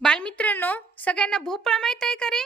बालमित्रांनो, सगळ्यांना भोपळा माहित आहे का रे?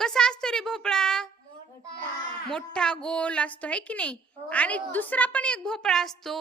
कसा असतो रे भोपळा? मोठा गोल असतो, है की नाही? आणि दुसरा पण एक भोपळा असतो,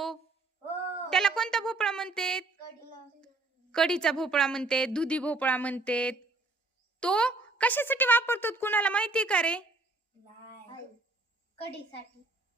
त्याला कोणता भोपळा म्हणते? कढीचा भोपळा म्हणते, दुधी भोपळा म्हणते. तो कशासाठी वापरतात, कुणाला माहितीये का रे?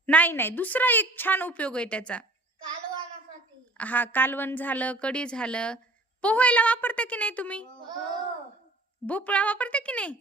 नाही नाही, दुसरा एक छान उपयोग आहे त्याचा. हा, कालवण झालं, कढी झालं. पोहायला वापरता की नाही तुम्ही? भोपळा वापरता की नाही?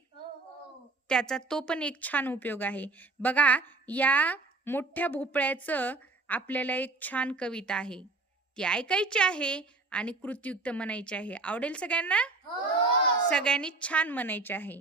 त्याचा तो पण एक छान उपयोग आहे. बघा, या मोठ्या भोपळ्याचं आपल्याला एक छान कविता आहे, ती ऐकायची आहे आणि कृतीयुक्त म्हणायची आहे. आवडेल सगळ्यांना? सगळ्यांनी छान म्हणायचे आहे.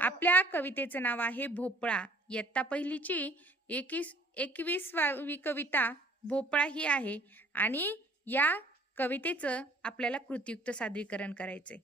आपल्या कवितेचं नाव आहे भोपळा. इयत्ता पहिलीची 21वी कविता भोपळा ही आहे आणि या कवितेचं आपल्याला कृतीयुक्त सादरीकरण करायचंय.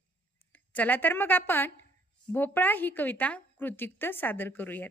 चला तर मग आपण भोपळा ही कविता कृतीयुक्त सादर करूयात.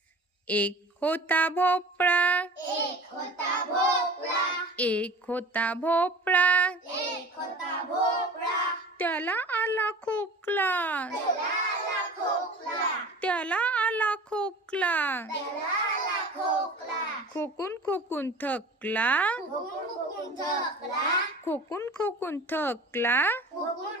एक होता भोपळा, एक होता भोपळा, एक होता भोपळा, एक होता भोपळा, त्याला आला खोकला, त्याला आला खोकला, त्याला आला खोकला, त्याला आला खोकला, खोकून खोकून थकला, खोकून खोकून थकला, खोकून खोकून थकला, खोकून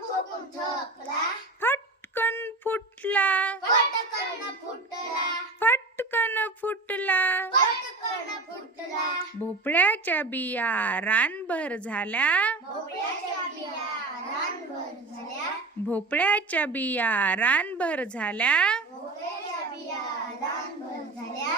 खोकून थकला, फटकन फुटला, पटकन फुटला, फटकन फुटला, पटकन फुटला, भोपळ्याच्या बिया रानभर झाल्या, भोपळ्याच्या बिया रानभर झाल्या, भोपळ्याच्या बिया रानभर झाल्या, भोपळ्याच्या बिया रानभर झाल्या,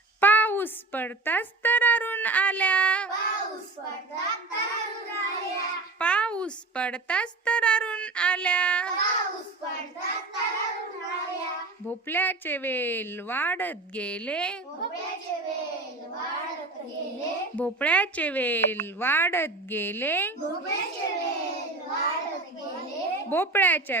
पाऊस पडताच तरारून आल्या, पाऊस पडतात तरारून आल्या, पाऊस पडताच तरारून आल्या, पाऊस पडतात तरारून आल्या, भोपळ्याचे वेल वाढत गेले, भोपळ्याचे वेल वाढत गेले, भोपळ्याचे वेल वाढत गेले, भोपळ्याचे वेल वाढत गेले, भोपळ्याच्या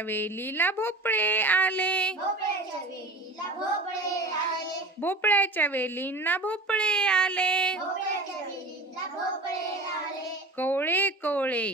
वेलीला भोपळे आले, भोपळ्याच्या वेलीला भोपळे आले, भोपळ्याच्या वेलींना भोपळे आले, भोपळ्याच्या वेलीला भोपळे आले, कवळे कवळे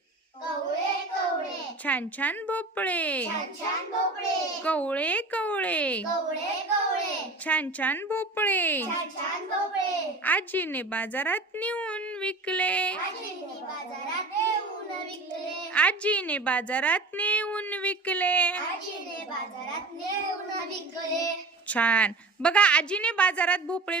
कवळे कवळे, छान छान भोपळे, छान छान भोपळे, कवळे कवळे कवळे कवळे, छान छान भोपळे, छान छान भोपळे, आजीने बाजारात नेऊन विकले, आजीने बाजारात नेऊन विकले, आजीने बाजारात नेऊन विकले. आजीने बाजारात नेऊन विकले, छान. बघा, आजीने बाजारात भोपळे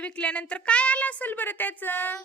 विकल्यानंतर काय आलं असेल बरं त्याचं?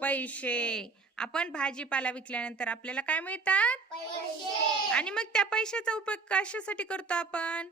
पैसे. आपण भाजीपाला विकल्यानंतर आपल्याला काय मिळतात? पैसे. आणि मग त्या पैशाचा उपयोग कशासाठी करतो आपण?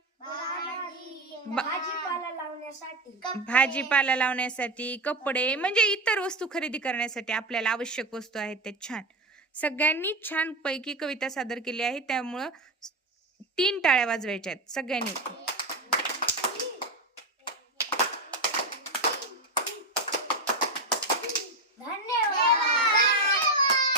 भाजीपाला लावण्यासाठी, भाजीपाला लावण्यासाठी, कपडे म्हणजे इतर वस्तू खरेदी करण्यासाठी आपल्याला आवश्यक वस्तू आहेत त्या. छान. सगळ्यांनी छान पैकी कविता सादर केली आहे, त्यामुळं 3 टाळ्या वाजवायच्या आहेत सगळ्यांनी.